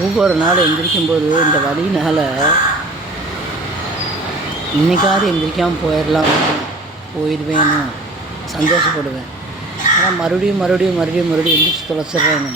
ஒவ்வொரு நாள் எந்திரிக்கும்போது இந்த வலியினால் இன்றைக்காவது எந்திரிக்காமல் போயிடுவேன்னு சந்தோஷப்படுவேன். ஆனால் மறுபடியும் எந்திரிச்சு தொலைச்சிட்றேன்.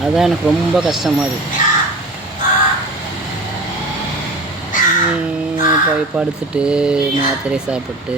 அதுதான் எனக்கு ரொம்ப கஷ்டமாக இருக்குது. போய் படுத்துட்டு மாத்திரை சாப்பிட்டு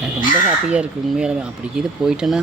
எனக்கு ரொம்ப ஹாப்பியாக இருக்குது உண்மையாலுமே. அப்படி இது போயிட்டேன்னா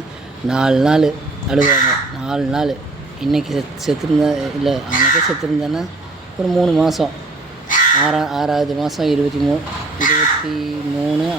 4 நாள் அழுவாங்க. 4 நாள் இன்றைக்கி செத்துருந்தா இல்லை அன்றைக்கே செத்துருந்தேன்னா ஒரு 3 மாதம் 6வது மாதம் 23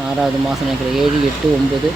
6வது மாதம் நினைக்கிறேன். 7 8 9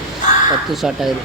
10 ஸ்டார்ட் ஆகுது.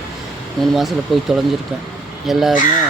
3 மாதத்தில் போய் தொலைஞ்சிருப்பேன். எல்லாருமே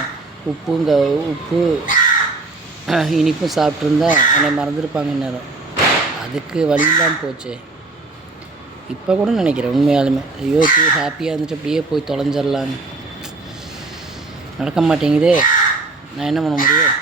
உப்பு இனிப்பும் சாப்பிட்ருந்தா என்னை மறந்துருப்பாங்க இந்நேரம். அதுக்கு வழி இல்லாமல் போச்சு. இப்போ கூட நினைக்கிறேன் உண்மையாலுமே, ஐயோ ஹாப்பியாக இருந்துட்டு அப்படியே போய் தொலைஞ்சிடலான்னு. நடக்க மாட்டேங்குதே, நான் என்ன பண்ண முடியும்?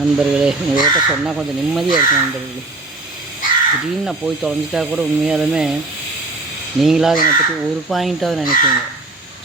நண்பர்களே, உங்கள்கிட்ட சொன்னால் கொஞ்சம் நிம்மதியாக இருக்கும் நண்பர்களே. திடீர்னு நான் போய் தொலைஞ்சிட்டா கூட உண்மையாலுமே நீங்களாவது என்னை பற்றி ஒரு பாயிண்ட்டாவது நினைப்பீங்க.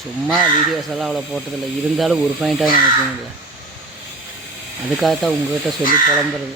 சும்மா வீடியோஸ் எல்லாம் அவ்வளோ போட்டதில்லை, இருந்தாலும் ஒரு பாயிண்ட்டாவது நினைப்பீங்கல்ல. அதுக்காகத்தான் உங்கள்கிட்ட சொல்லி புலம்புறது.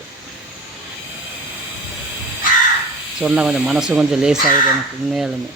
சொன்னால் கொஞ்சம் மனசு கொஞ்சம் லேசாகுது எனக்கு உண்மையாலுமே.